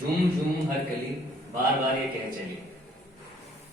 झूम झूम हर कली बार बार ये कह चली।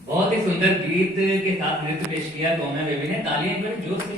बहुत ही सुंदर गीत के साथ नृत्य पेश किया कौमे बेबी ने। तालियां एक बार जोर से।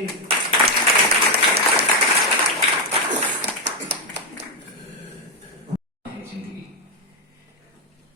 जिंदगी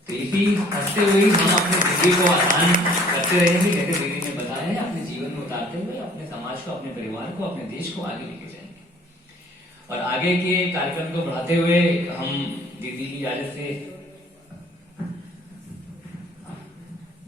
तो इसी हंसते हुए हम अपनी जिंदगी को आसान करते रहेंगे, जैसे दीदी ने बताया है, अपने जीवन में उतारते हुए अपने समाज को, अपने परिवार को, अपने देश को आगे लेके जाएंगे। और आगे के कार्यक्रम को बढ़ाते हुए हम दीदी की इजाजत से,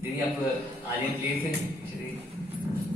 दीदी आप आगे प्लीज,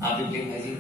आप भी प्लीज भाई जी।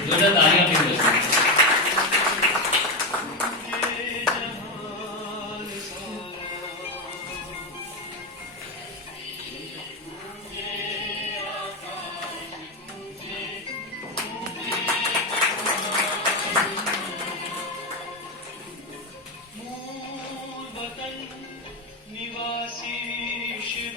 जोरदार तालियां भी मिल रही हैं।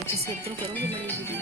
अच्छे से एकदम करूँगी मैं वीडियो।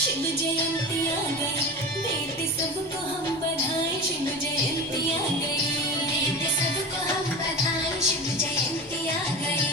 शिव जयंती आ गई, देते सबको हम बधाई। शिव जयंती आ गई, देते सबको हम बधाई। शिव जयंती आ गई।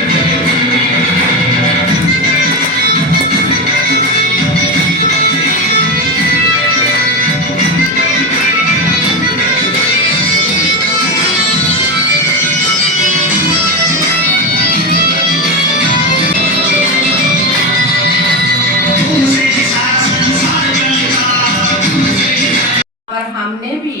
हमने भी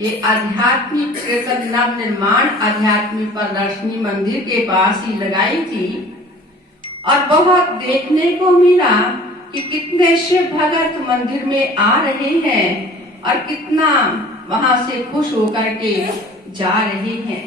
ये आध्यात्मिक नवनिर्माण आध्यात्मिक प्रदर्शनी मंदिर के पास ही लगाई थी और बहुत देखने को मिला कि कितने शिव भगत मंदिर में आ रहे हैं और कितना वहां से खुश होकर के जा रहे हैं।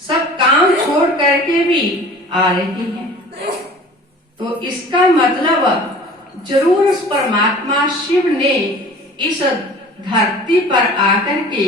सब काम छोड़ करके भी आ रहे हैं। तो इसका मतलब जरूर उस परमात्मा शिव ने इस धरती पर आकर के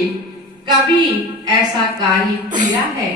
कभी ऐसा कार्य किया है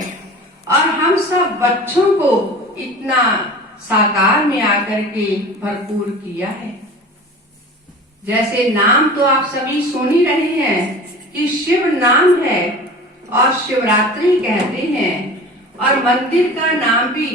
और हम सब बच्चों को इतना साकार में आकर के भरपूर किया है। जैसे नाम तो आप सभी सुन ही रहे हैं कि शिव नाम है और शिवरात्रि कहते हैं और मंदिर का नाम भी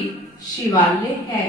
शिवालय है।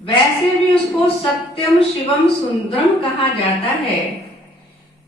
वैसे भी उसको सत्यम शिवम सुंदरम कहा जाता है।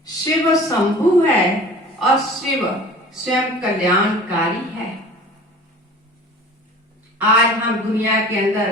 शिव शंभु है और शिव स्वयं कल्याणकारी है। आज हम दुनिया के अंदर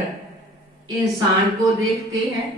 इंसान को देखते हैं,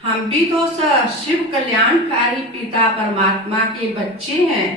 हम भी तो शिव कल्याणकारी पिता परमात्मा के बच्चे हैं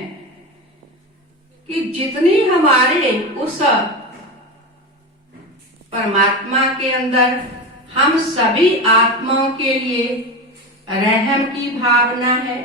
कि जितनी हमारे उस परमात्मा के अंदर हम सभी आत्माओं के लिए रहम की भावना है,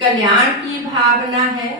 कल्याण की भावना है,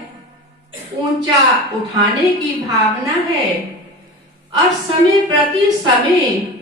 ऊंचा उठाने की भावना है। और समय प्रति समय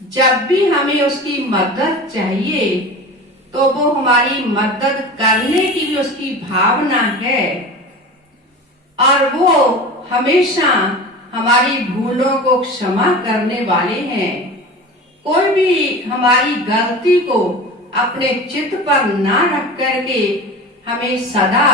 जब भी हमें उसकी मदद चाहिए तो वो हमारी मदद करने की भी उसकी भावना है। और वो हमेशा हमारी भूलों को क्षमा करने वाले हैं। कोई भी हमारी गलती को अपने चित्त पर ना रख करके हमें सदा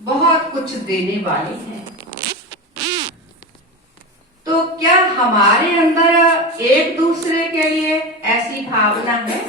बहुत कुछ देने वाले हैं। तो क्या हमारे अंदर एक दूसरे के लिए ऐसी भावना है?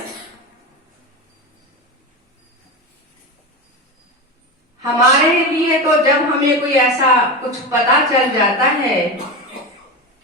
हमारे लिए तो जब हमें कोई ऐसा कुछ पता चल जाता है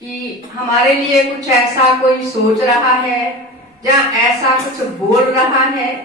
कि हमारे लिए कुछ ऐसा कोई सोच रहा है या ऐसा कुछ बोल रहा है,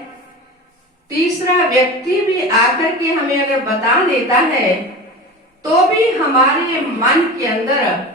तीसरा व्यक्ति भी आकर के हमें अगर बता देता है तो भी हमारे मन के अंदर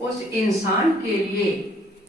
उस इंसान के लिए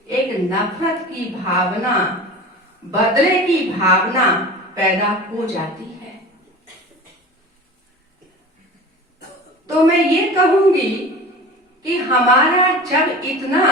एक नफरत की भावना, बदले की भावना पैदा हो जाती है। तो मैं ये कहूंगी कि हमारा जब इतना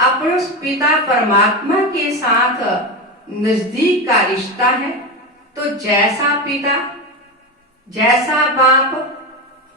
अपने उस पिता परमात्मा के साथ नजदीक का रिश्ता है, तो जैसा पिता, जैसा बाप,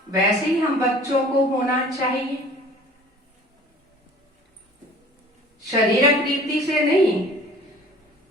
वैसे ही हम बच्चों को होना चाहिए। शरीरक रीति से नहीं।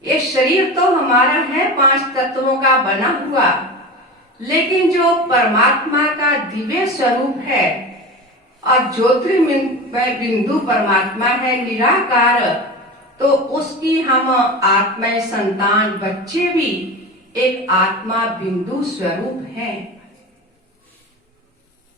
ये शरीर तो हमारा है 5 तत्वों का बना हुआ, लेकिन जो परमात्मा का दिव्य स्वरूप है और ज्योतिर्बिंदु परमात्मा है निराकार, तो उसकी हम आत्मा संतान बच्चे भी एक आत्मा बिंदु स्वरूप हैं।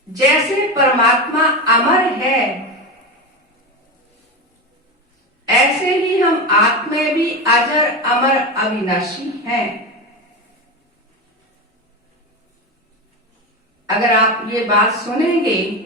जैसे परमात्मा अमर है, ऐसे ही हम आत्मा भी अजर अमर अविनाशी हैं। अगर आप ये बात सुनेंगे,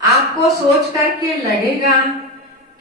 आपको सोच करके लगेगा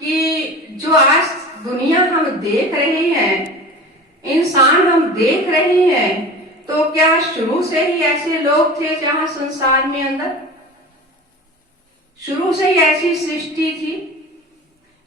कि जो आज दुनिया हम देख रहे हैं, इंसान हम देख रहे हैं, तो क्या शुरू से ही ऐसे लोग थे जहां संसार में अंदर शुरू से ही ऐसी सृष्टि थी?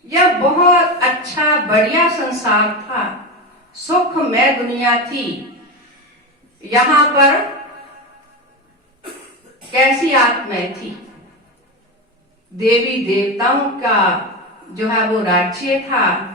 यह बहुत अच्छा बढ़िया संसार था, सुखमय दुनिया थी। यहाँ पर कैसी आत्माएं थी? देवी देवताओं का जो है वो राज्य था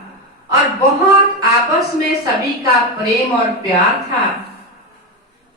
और बहुत आपस में सभी का प्रेम और प्यार था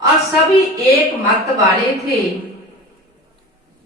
और सभी एक मत वाले थे।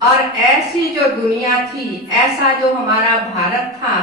और ऐसी जो दुनिया थी, ऐसा जो हमारा भारत था,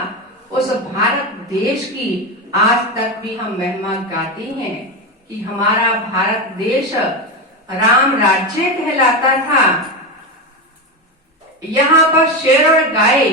उस भारत देश की आज तक भी हम महिमा गाते हैं कि हमारा भारत देश राम राज्य कहलाता था। यहाँ पर शेर और गाय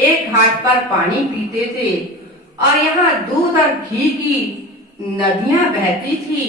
एक घाट पर पानी पीते थे और यहाँ दूध और घी की नदियां बहती थी।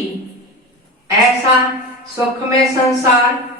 ऐसा सुखमय संसार।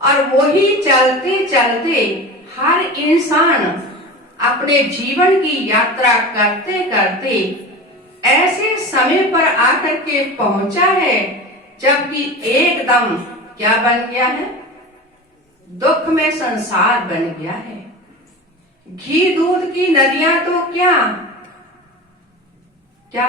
और वही चलते चलते हर इंसान अपने जीवन की यात्रा करते करते ऐसे समय पर आकर के पहुंचा है जबकि एकदम क्या बन गया है? दुख में संसार बन गया है। घी दूध की नदियां तो क्या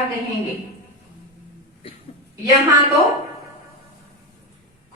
कहेंगे, यहाँ तो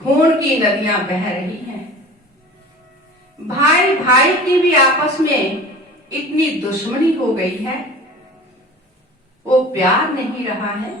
खून की नदियां बह रही हैं। भाई भाई की भी आपस में इतनी दुश्मनी हो गई है, वो प्यार नहीं रहा है।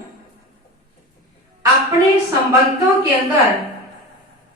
अपने संबंधों के अंदर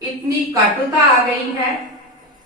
इतनी कटुता आ गई है,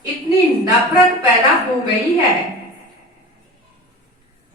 इतनी नफरत पैदा हो गई है,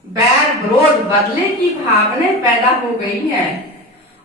बैर विरोध बदले की भावनाएं पैदा हो गई है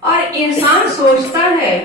और इंसान सोचता है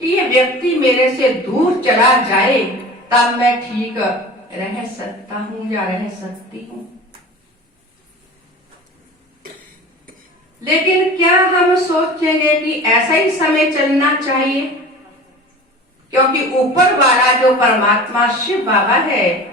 कि ये व्यक्ति मेरे से दूर चला जाए तब मैं ठीक रह सकता हूं या रह सकती हूं। लेकिन क्या हम सोचेंगे कि ऐसा ही समय चलना चाहिए? क्योंकि ऊपर वाला जो परमात्मा शिव बाबा है,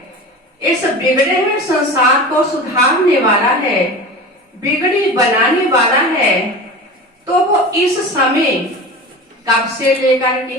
इस बिगड़े हुए संसार को सुधारने वाला है। बिगड़ी बनाने वाला है, तो वो इस समय कब से लेकर के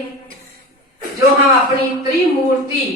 जो हम अपनी त्रिमूर्ति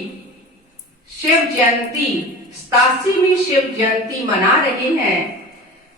शिव जयंती 87वीं शिव जयंती मना रहे हैं,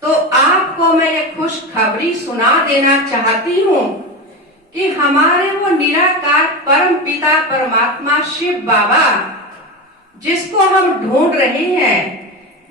तो आपको मैं ये खुशखबरी सुना देना चाहती हूँ कि हमारे वो निराकार परम पिता परमात्मा शिव बाबा, जिसको हम ढूंढ रहे हैं,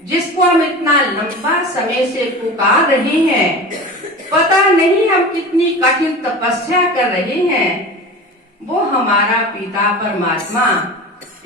जिसको हम इतना लंबा समय से पुकार रहे हैं, पता नहीं हम कितनी कठिन तपस्या कर रहे हैं, वो हमारा पिता परमात्मा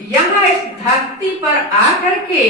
यहाँ इस धरती पर आकर के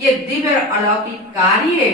ये दिव्य अलौकिक कार्य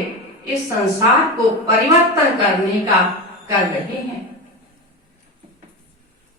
इस संसार को परिवर्तन करने का कर रहे हैं।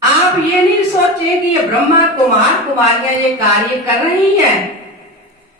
आप ये नहीं सोचे कि ये ब्रह्मा कुमार कुमारियां ये कार्य कर रही हैं,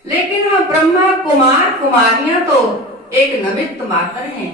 लेकिन हम ब्रह्मा कुमार कुमारियां तो एक निमित्त मात्र हैं,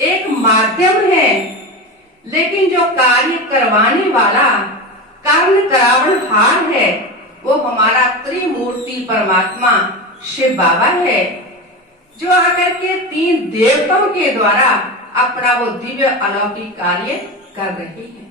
एक माध्यम है, लेकिन जो कार्य करवाने वाला कर्ण करावनहार है वो हमारा त्रिमूर्ति परमात्मा शिव बाबा है, जो आकर के 3 देवताओं के द्वारा अपना वो दिव्य अलौकिक कार्य कर रहे हैं।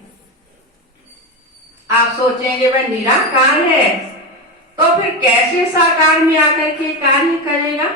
आप सोचेंगे वह निराकार है तो फिर कैसे साकार में आकर के कार्य करेगा?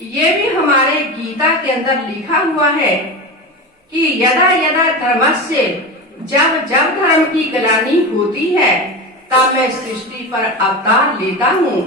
ये भी हमारे गीता के अंदर लिखा हुआ है कि यदा यदा धर्मस्य, जब जब धर्म की ग्लानि होती है तब मैं सृष्टि पर अवतार लेता हूँ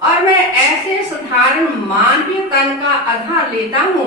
और मैं ऐसे साधारण मानवीय तन का आधार लेता हूँ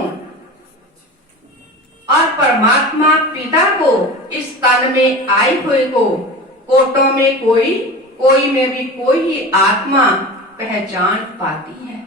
और परमात्मा पिता को इस तन में आए हुए को कोटों में कोई में भी कोई ही आत्मा पहचान पाती है।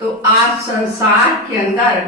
तो आज संसार के अंदर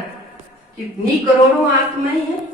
कितनी करोड़ों आत्माएं हैं,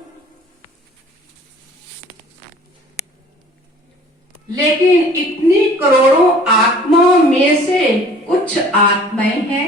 लेकिन इतनी करोड़ों आत्माओं में से कुछ आत्माएं हैं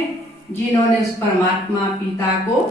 जिन्होंने उस परमात्मा पिता को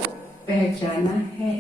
पहचाना है।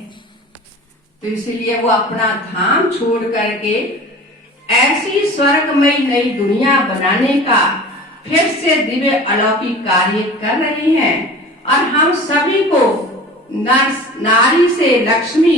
तो इसलिए वो अपना धाम छोड़ करके ऐसी स्वर्गमयी नई दुनिया बनाने का फिर से दिव्य अलौकिक कार्य कर रहे हैं और हम सभी को नर नारी से लक्ष्मी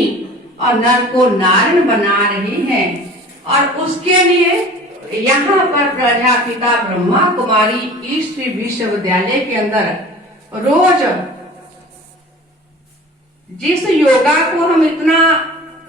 और नर को नारायण बना रहे हैं। और उसके लिए यहाँ पर प्रजापिता ब्रह्मा कुमारी ईस्ट विश्वविद्यालय के अंदर रोज जिस योगा को हम इतना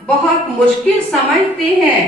बहुत मुश्किल समझते हैं,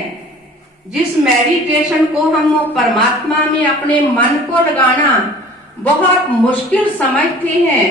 जिस मेडिटेशन को हम परमात्मा में अपने मन को लगाना बहुत मुश्किल समझते हैं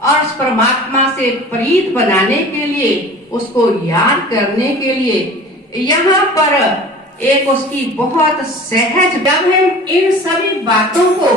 और उस परमात्मा से प्रीत बनाने के लिए, उसको याद करने के लिए यहाँ पर एक उसकी बहुत सहज, जब हम इन सभी बातों को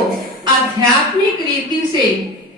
आध्यात्मिक रीति से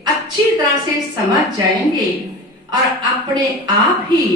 अच्छी तरह से समझ जाएंगे और अपने आप ही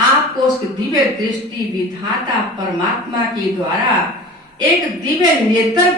आपको उस दिव्य दृष्टि विधाता परमात्मा के द्वारा एक दिव्य नेत्र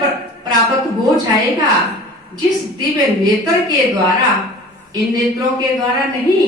प्राप्त हो जाएगा, जिस दिव्य नेत्र के द्वारा, इन नेत्रों के द्वारा नहीं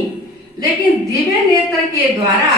लेकिन दिव्य नेत्र के द्वारा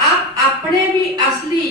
आप अपने भी असली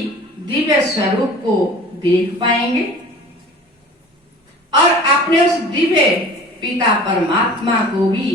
दिव्य स्वरूप को देख पाएंगे और अपने उस दिव्य पिता परमात्मा को भी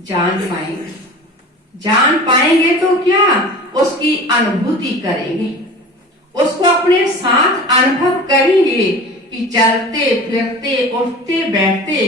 जान पाएंगे। जान पाएंगे तो क्या, उसकी अनुभूति करेंगे, उसको अपने साथ अनुभव करेंगे कि चलते फिरते उठते बैठते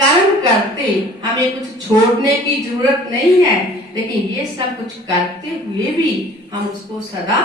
कर्म करते हमें कुछ छोड़ने की जरूरत नहीं है, लेकिन ये सब कुछ करते हुए भी हम उसको सदा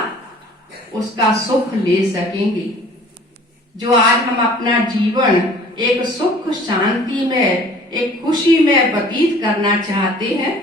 उसका सुख ले सकेंगे। जो आज हम अपना जीवन एक सुख शांति में, एक खुशी में व्यतीत करना चाहते हैं,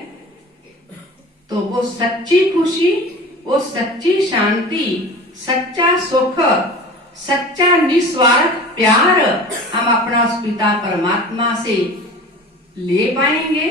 तो वो सच्ची खुशी, वो सच्ची शांति, सच्चा सुख, सच्चा निस्वार्थ प्यार हम अपना उस पिता परमात्मा से ले पाएंगे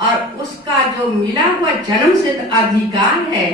और उसका जो मिला हुआ जन्म सिद्ध अधिकार है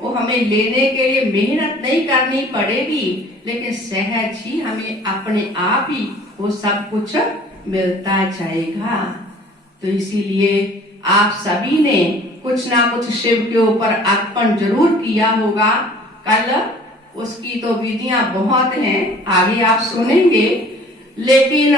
वो हमें लेने के लिए मेहनत नहीं करनी पड़ेगी, लेकिन सहज ही हमें अपने आप ही वो सब कुछ मिलता जाएगा। तो इसीलिए आप सभी ने कुछ ना कुछ शिव के ऊपर अर्पण जरूर किया होगा। कल उसकी तो विधियां बहुत हैं, आगे आप सुनेंगे, लेकिन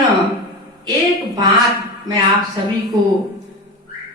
एक बात मैं आप सभी को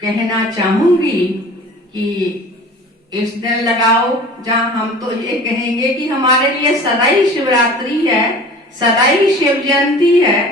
कहना चाहूंगी कि इस दिन लगाओ, जहां हम तो ये कहेंगे कि हमारे लिए सदाई शिवरात्रि है, सदाई शिव जयंती है,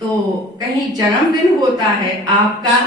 तो कहीं जन्मदिन होता है आपका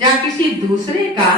या किसी दूसरे का,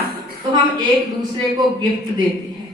तो हम एक दूसरे को गिफ्ट देते हैं।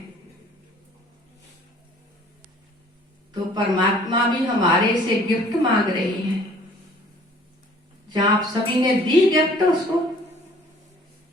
तो परमात्मा भी हमारे से गिफ्ट मांग रहे हैं। जहां आप सभी ने दी गिफ्ट उसको,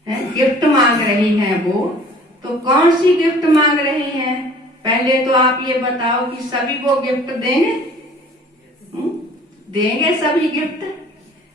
है गिफ्ट मांग रही हैं वो, तो कौन सी गिफ्ट मांग रही हैं? पहले तो आप ये बताओ कि सभी वो गिफ्ट देंगे? देंगे सभी गिफ्ट?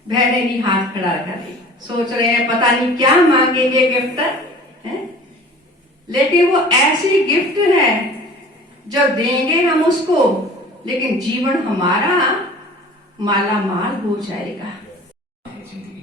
बहरे नहीं हाथ खड़ा करे, सोच रहे हैं पता नहीं क्या मांगेंगे गिफ्ट है, लेकिन वो ऐसी गिफ्ट है जो देंगे हम उसको, लेकिन जीवन हमारा माला माल हो जाएगा। जिंदगी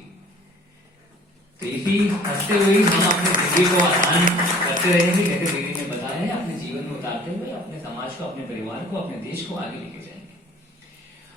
तो इसी हंसते हुए हम अपनी जिंदगी को आसान करते रहेंगे, जैसे दीदी ने बताया है, अपने जीवन में उतारते हुए अपने समाज को, अपने परिवार को, अपने देश को आगे लेके जाएंगे।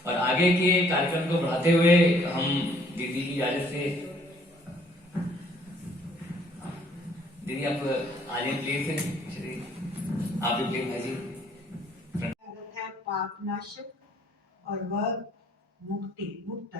और आगे के कार्यक्रम को बढ़ाते हुए हम दीदी की इजाजत से, दीदी आप आगे प्लीज, आप भी प्लीज भाई। है पाप नाशक और वह मुक्त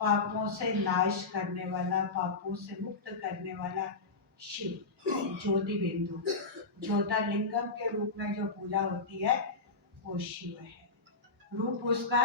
पापों से नाश करने वाला, पापों से मुक्त करने वाला शिव ज्योति बिंदु, ज्योतिर्लिंगम के रूप में जो पूजा होती है वो शिव है। रूप उसका,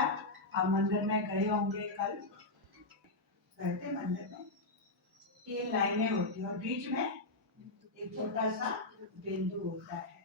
आप मंदिर में गए होंगे, कल गए थे मंदिर में, 3 लाइनें होती है और बीच में एक छोटा सा बिंदु होता है।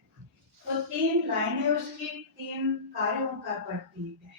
तो 3 लाइनें उसकी 3 कार्यों का प्रतीक है,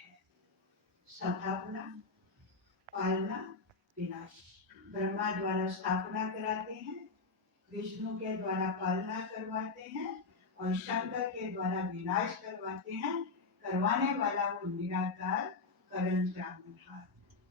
स्थापना, पालना, विनाश। ब्रह्मा द्वारा स्थापना कराते हैं, विष्णु के द्वारा पालना करवाते हैं और शंकर के द्वारा विनाश करवाते हैं। करवाने वाला वो निराकार करण ब्रह्मधार,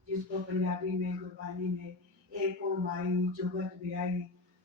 जिसको पंजाबी में, गुरबानी में एको माई जुगत व्याई,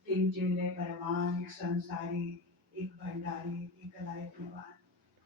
3 चेले परवान, एक संसारी, एक भंडारी, एक अलाय दीवान,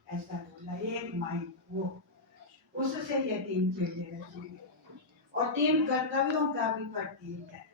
ऐसा बोला। एक माई वो, उससे ये 3 चेले रचेंगे। और 3 कर्तव्यों का भी प्रतीक है,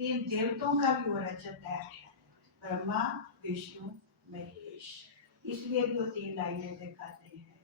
3 देवताओं का भी वो रचता है, ब्रह्मा, विष्णु, महेश। इसलिए भी वो 3 लाइनें दिखाते हैं,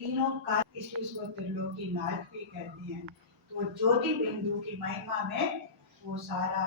तीनों का, इसलिए उसको त्रिलोकी नाथ भी कहते हैं। तो ज्योति बिंदु की महिमा में वो सारा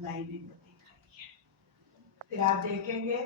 लाइनें दिखाई है। फिर आप देखेंगे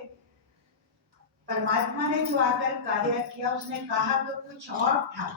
परमात्मा ने जो आकर कार्य किया, उसने कहा तो कुछ और था,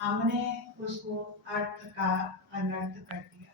हमने उसको अर्थ का अनर्थ कर दिया।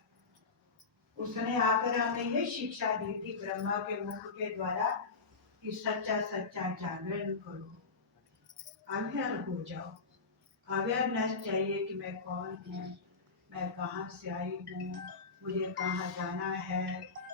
उसने आकर हमें ये शिक्षा दी थी ब्रह्मा के मुख के द्वारा कि सच्चा सच्चा जागरण करो, अवेयर हो जाओ। अवेयरनेस चाहिए कि मैं कौन हूँ, मैं कहाँ से आई हूँ, मुझे कहाँ जाना है,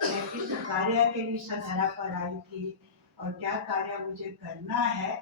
मैं किस कार्य के लिए इस धरा पर आई थी और क्या कार्य मुझे करना है।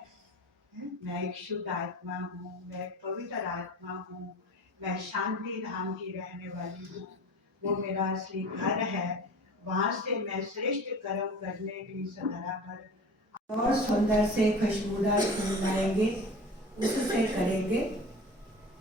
मैं एक शुद्ध आत्मा हूँ, मैं एक पवित्र आत्मा हूँ, मैं शांति धाम की रहने वाली हूँ, वो मेरा असली घर है, वहाँ से मैं श्रेष्ठ कर्म करने के लिए धरा पर और सुंदर से खुशबूदार फूल लाएंगे, उससे करेंगे।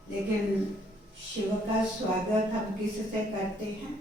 लेकिन शिव का स्वागत हम किससे करते हैं?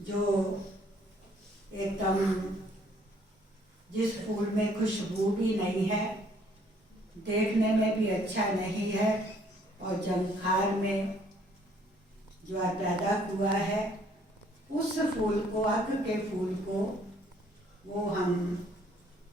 जो एकदम, जिस फूल में खुशबू भी नहीं है, देखने में भी अच्छा नहीं है, और जमखार में जो पैदा हुआ है, उस फूल को, अग के फूल को, वो हम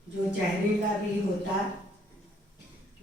जो जहरीला भी होता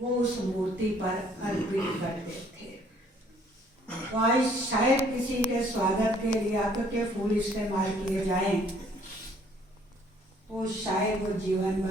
वो उस मूर्ति पर अर्पित कर देते। तो आज शायद किसी के स्वागत के लिए अग के फूल इस्तेमाल किए जाएं, तो शायद वो जीवन में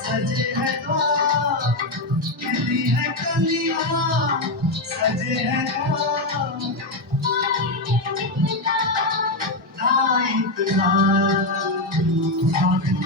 सजे हैं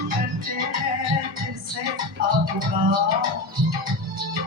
करते हैं जिससे आपका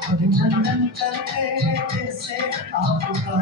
अभिनंदन करते जिससे आपका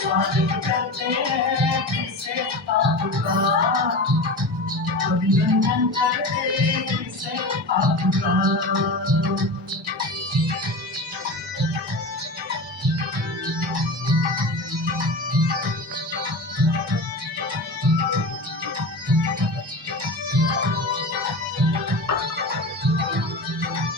स्वागत करते हैं जिससे आपका अभिनंदन करते जिससे से आपका।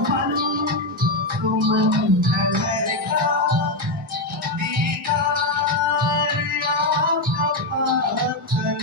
मन तुमन घर का दीदार आपका पाकर।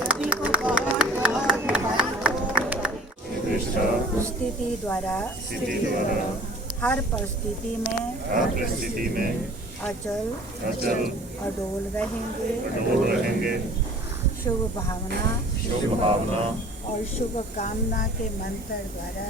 सभी को बहुत बहुत स्थिति द्वारा हर परिस्थिति में अचल अडोल रहेंगे। शुभ भावना और शुभ कामना के मंत्र द्वारा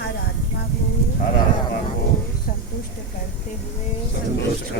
हर आत्मा को संतुष्ट करते हुए संतुष्ट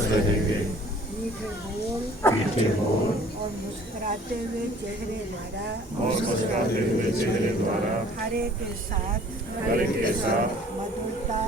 रहेंगे। मीठे बोल और मुस्कुराते हुए चेहरे द्वारा हरे के साथ मधुरता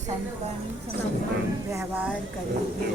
संपन्न व्यवहार करेंगे।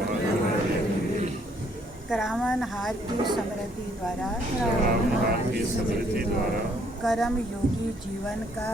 करावन हार की स्मृति द्वारा कर्म योगी जीवन का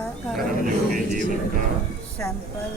सैंपल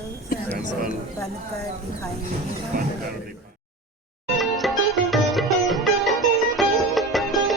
बनकर दिखाएंगे।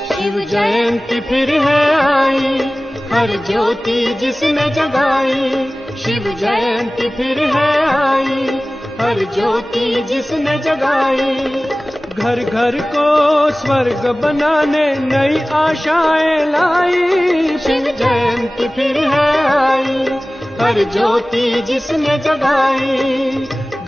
शिव जयंती फिर है आई, हर ज्योति जिसने जगाई। शिव जयंती फिर है आई, हर ज्योति जिसने जगाई। घर घर को स्वर्ग बनाने नई आशाएं लाई। शिव जयंती फिर है आई, हर ज्योति जिसने जगाई।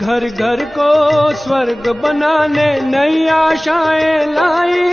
घर घर को स्वर्ग बनाने नई आशाएं लाई।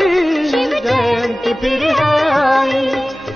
शिव जयंती फिर है आई,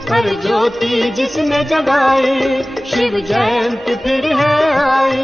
हर ज्योति जिसने जगाई। शिव जयंती फिर है आई,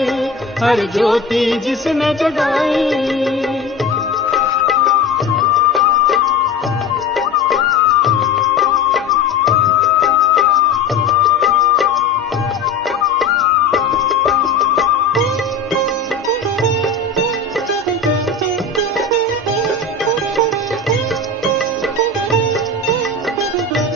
हर ज्योति जिसने जगाई।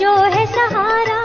जो है सहारा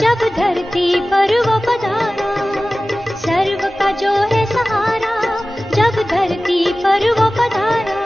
जब धरती पर वो पधारा। सर्व का जो है सहारा जब धरती पर वो पधारा।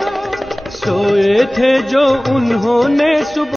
सोए थे जो उन्होंने सुबह